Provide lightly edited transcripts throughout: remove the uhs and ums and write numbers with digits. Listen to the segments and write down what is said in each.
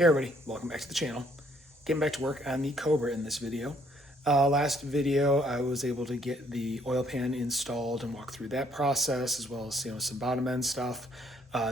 Hey everybody, welcome back to the channel. Getting back to work on the Cobra in this video. Last video I was able to get the oil pan installed and walk through that process, as well as some bottom end stuff.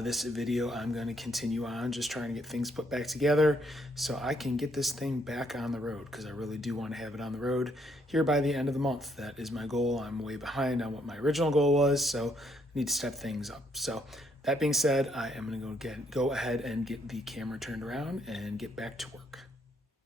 This video I'm going to continue on just trying to get things put back together so I can get this thing back on the road, because I really do want to have it on the road here by the end of the month. That is my goal. I'm way behind on what my original goal was, so I need to step things up. So that being said, I am going to go ahead and get the camera turned around and get back to work.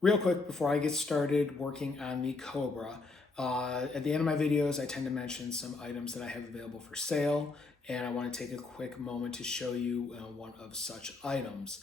Real quick before I get started working on the Cobra, at the end of my videos I tend to mention some items that I have available for sale, and I want to take a quick moment to show you one of such items.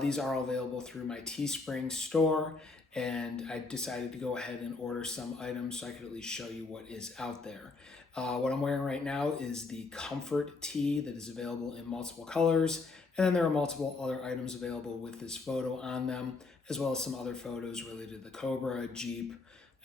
These are all available through my Teespring store, and I decided to go ahead and order some items so I could at least show you what is out there. What I'm wearing right now is the Comfort tee that is available in multiple colors, and then there are multiple other items available with this photo on them, as well as some other photos related to the Cobra, Jeep,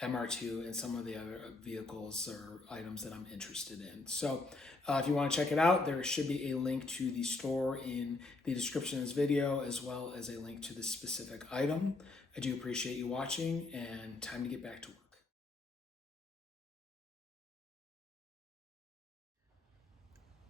MR2, and some of the other vehicles or items that I'm interested in. So if you want to check it out, there should be a link to the store in the description of this video, as well as a link to this specific item. I do appreciate you watching, and time to get back to work.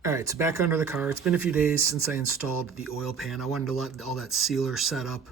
All right, so back under the car. It's been a few days since I installed the oil pan. I wanted to let all that sealer set up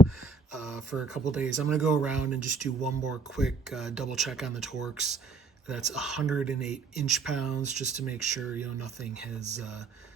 for a couple days. I'm going to go around and just do one more quick double check on the torques. That's 108 inch-pounds, just to make sure nothing has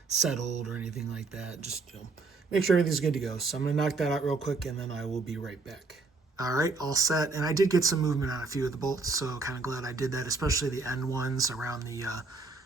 settled or anything like that. Just make sure everything's good to go. So I'm going to knock that out real quick, and then I will be right back. All right, all set. And I did get some movement on a few of the bolts, so kind of glad I did that, especially the end ones around the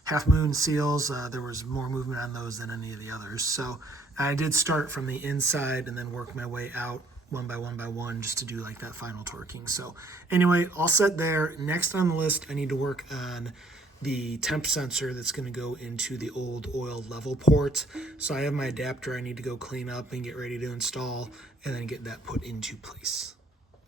half moon seals. There was more movement on those than any of the others. So I did start from the inside and then work my way out one by one just to do like that final torquing. So anyway, all set there. Next on the list, I need to work on the temp sensor that's going to go into the old oil level port. So I have my adapter I need to go clean up and get ready to install, and then get that put into place.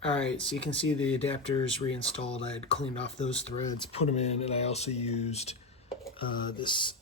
All right, so you can see the adapters reinstalled. I had cleaned off those threads, put them in, and I also used this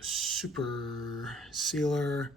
super sealer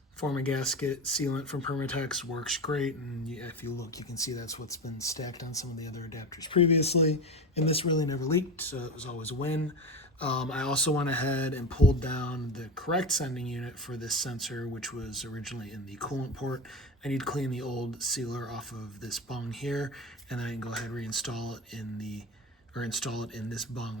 forma gasket sealant from Permatex. Works great, and if you look, you can see that's what's been stacked on some of the other adapters previously, and this really never leaked, so it was always a win. I also went ahead and pulled down the correct sending unit for this sensor, which was originally in the coolant port. I need to clean the old sealer off of this bung here, and then I can go ahead and reinstall it install it in this bung,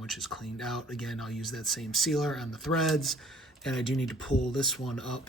which is cleaned out. Again, I'll use that same sealer on the threads, and I do need to pull this one up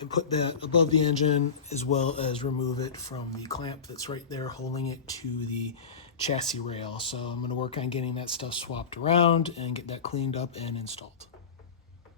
and put that above the engine, as well as remove it from the clamp that's right there holding it to the chassis rail. So I'm going to work on getting that stuff swapped around and get that cleaned up and installed.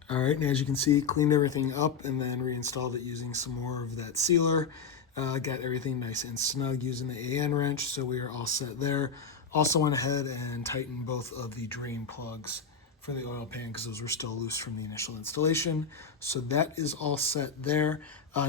All right, and as you can see, cleaned everything up and then reinstalled it using some more of that sealer. Got everything nice and snug using the AN wrench, so we are all set there. Also went ahead and tightened both of the drain plugs for the oil pan, because those were still loose from the initial installation. So that is all set there.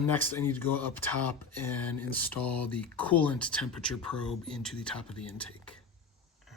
Next, I need to go up top and install the coolant temperature probe into the top of the intake.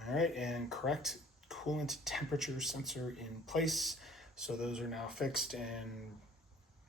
All right, and correct coolant temperature sensor in place. So those are now fixed and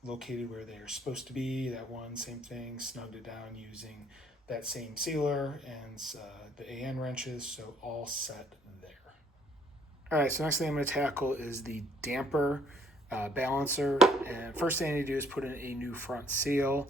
located where they are supposed to be. That one, same thing, snugged it down using that same sealer and the AN wrenches, so all set there. All right, so next thing I'm going to tackle is the damper balancer. And first thing I need to do is put in a new front seal.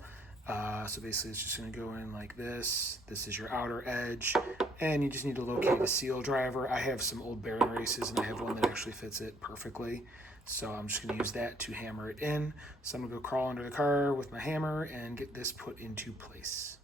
So basically it's just going to go in like this. This is your outer edge, and you just need to locate a seal driver. I have some old bearing races, and I have one that actually fits it perfectly. So I'm just going to use that to hammer it in. So I'm going to go crawl under the car with my hammer and get this put into place.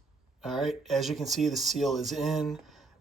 All right, as you can see, the seal is in.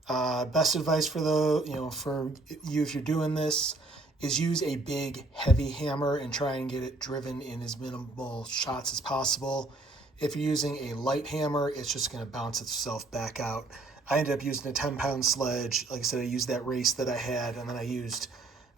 Best advice for for you if you're doing this is use a big heavy hammer and try and get it driven in as minimal shots as possible. If you're using a light hammer, it's just going to bounce itself back out. I ended up using a 10-pound sledge. Like I said, I used that race that I had, and then I used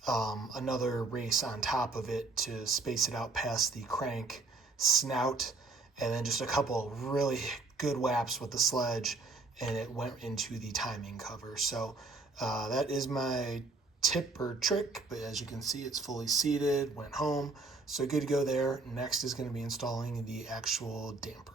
another race on top of it to space it out past the crank snout, and then just a couple really good whaps with the sledge, and it went into the timing cover. So that is my tip or trick, but as you can see, it's fully seated, went home, so good to go there. Next is going to be installing the actual damper.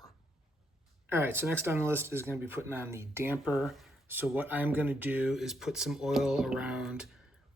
All right, so next on the list is going to be putting on the damper. So what I'm going to do is put some oil around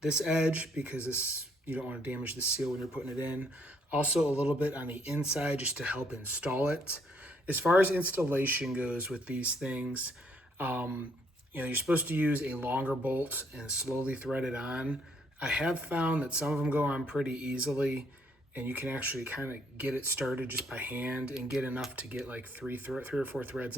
this edge because this, you don't want to damage the seal when you're putting it in. Also a little bit on the inside just to help install it. As far as installation goes with these things, you're supposed to use a longer bolt and slowly thread it on. I have found that some of them go on pretty easily, and you can actually kind of get it started just by hand and get enough to get like three or four threads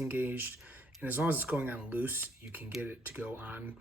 engaged. And as long as it's going on loose, you can get it to go on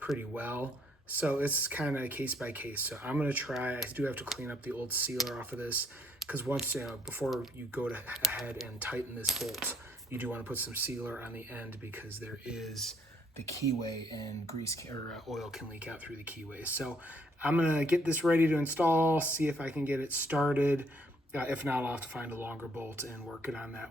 pretty well. So it's kind of case by case. So I'm gonna try. I do have to clean up the old sealer off of this because once, before you go ahead and tighten this bolt, you do want to put some sealer on the end because there is the keyway and grease or oil can leak out through the keyway. So I'm gonna get this ready to install, see if I can get it started. If not, I'll have to find a longer bolt and work it on that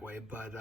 way. But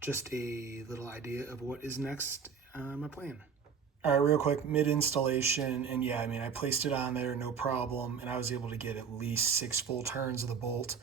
just a little idea of what is next on my plan. All right, real quick, mid-installation, and yeah, I mean, I placed it on there, no problem, and I was able to get at least 6 full turns of the bolt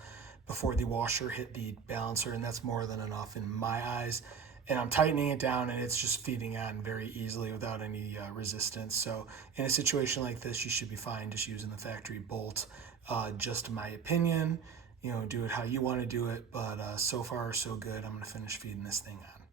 before the washer hit the balancer, and that's more than enough in my eyes. And I'm tightening it down, and it's just feeding on very easily without any resistance. So in a situation like this, you should be fine just using the factory bolt. Just my opinion, do it how you want to do it, but so far so good. I'm gonna finish feeding this thing on.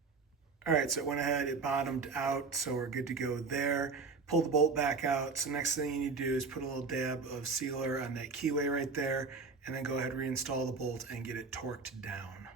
All right, so it went ahead, it bottomed out, so we're good to go there. Pull the bolt back out. So next thing you need to do is put a little dab of sealer on that keyway right there, and then go ahead and reinstall the bolt and get it torqued down.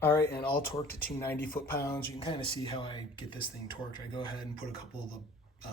All right, and all torqued to 290 foot-pounds. You can kind of see how I get this thing torqued. I go ahead and put a couple of the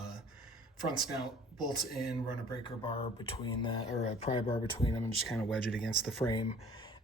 front snout bolts in, run a breaker bar between that, or a pry bar between them, and just kind of wedge it against the frame,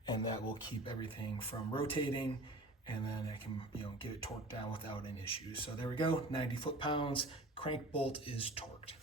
and that will keep everything from rotating. And then I can, get it torqued down without an issue. So there we go, 90 foot-pounds. Crank bolt is torqued.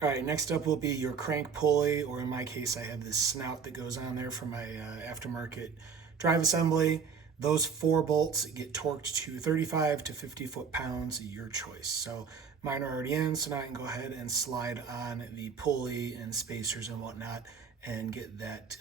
All right, next up will be your crank pulley, or in my case, I have this snout that goes on there for my aftermarket drive assembly. Those 4 bolts get torqued to 35 to 50 foot-pounds, your choice. So mine are already in, so now I can go ahead and slide on the pulley and spacers and whatnot and get that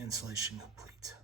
installation complete.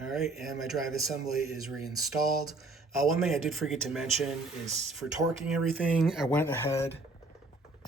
All right, and my drive assembly is reinstalled. One thing I did forget to mention is for torquing everything, I went ahead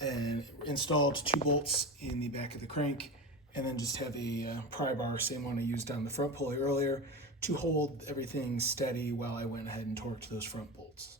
and installed 2 bolts in the back of the crank, and then just have a pry bar, same one I used on the front pulley earlier, to hold everything steady while I went ahead and torqued those front bolts.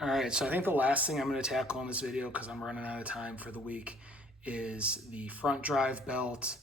All right, so I think the last thing I'm going to tackle in this video, because I'm running out of time for the week, is the front drive belt,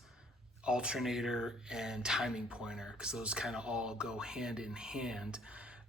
alternator, and timing pointer, because those kind of all go hand in hand.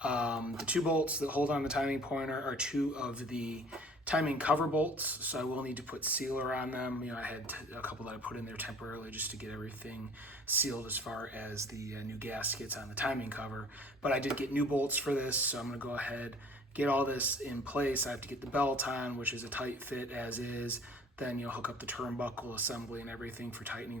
The 2 bolts that hold on the timing pointer are 2 of the timing cover bolts, so I will need to put sealer on them. I had a couple that I put in there temporarily just to get everything sealed as far as the new gaskets on the timing cover. But I did get new bolts for this, so I'm going to go ahead, get all this in place. I have to get the belt on, which is a tight fit as is. Then you'll hook up the turnbuckle assembly and everything for tightening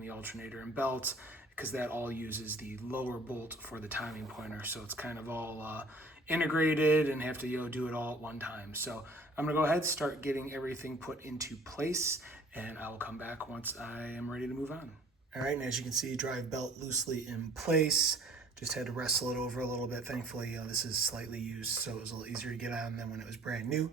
the alternator and belts, because that all uses the lower bolt for the timing pointer. So it's kind of all integrated and have to do it all at one time. So I'm gonna go ahead, start getting everything put into place, and I will come back once I am ready to move on. All right, and as you can see, drive belt loosely in place. Just had to wrestle it over a little bit. Thankfully, this is slightly used, so it was a little easier to get on than when it was brand new.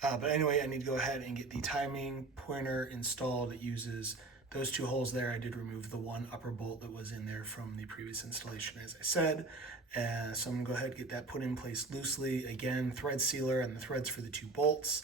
But anyway, I need to go ahead and get the timing pointer installed. It uses those 2 holes there. I did remove the 1 upper bolt that was in there from the previous installation, as I said. So I'm gonna go ahead and get that put in place loosely. Again, thread sealer and the threads for the 2 bolts,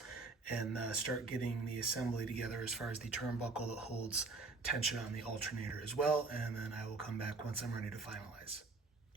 and start getting the assembly together as far as the turnbuckle that holds tension on the alternator as well. And then I will come back once I'm ready to finalize.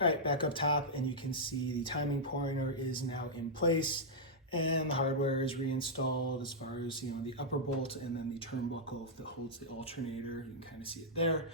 All right, back up top, and you can see the timing pointer is now in place, and the hardware is reinstalled as far as the upper bolt and then the turnbuckle that holds the alternator. You can kind of see it there,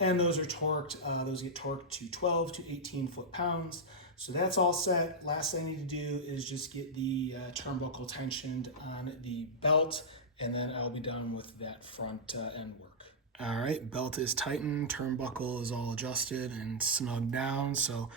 and those are torqued. Those get torqued to 12 to 18 foot-pounds. So that's all set. Last thing I need to do is just get the turnbuckle tensioned on the belt, and then I'll be done with that front end work. All right, belt is tightened, turnbuckle is all adjusted and snugged down, so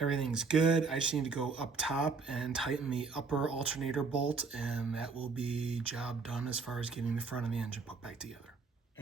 everything's good. I just need to go up top and tighten the upper alternator bolt, and that will be job done as far as getting the front of the engine put back together.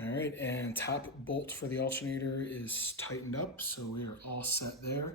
All right, and top bolt for the alternator is tightened up, so we are all set there.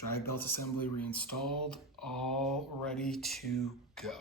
Drive belt assembly reinstalled, all ready to go.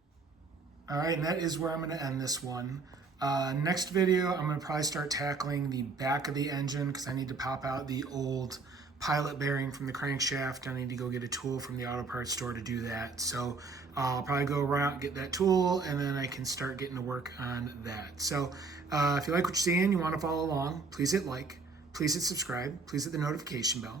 All right, and that is where I'm going to end this one. Next video, I'm going to probably start tackling the back of the engine because I need to pop out the old pilot bearing from the crankshaft. I need to go get a tool from the auto parts store to do that. So I'll probably go around, get that tool, and then I can start getting to work on that. So if you like what you're seeing, you want to follow along, please hit like, please hit subscribe, please hit the notification bell.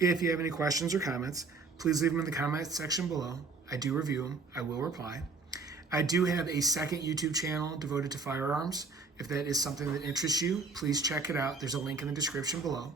If you have any questions or comments, please leave them in the comment section below. I do review them, I will reply. I do have a second YouTube channel devoted to firearms. If that is something that interests you, please check it out. There's a link in the description below.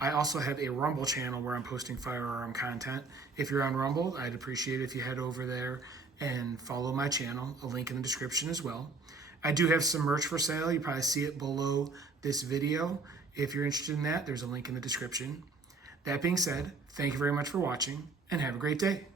I also have a Rumble channel where I'm posting firearm content. If you're on Rumble, I'd appreciate it if you head over there and follow my channel. A link in the description as well. I do have some merch for sale. You probably see it below this video. If you're interested in that, there's a link in the description. That being said, thank you very much for watching and have a great day.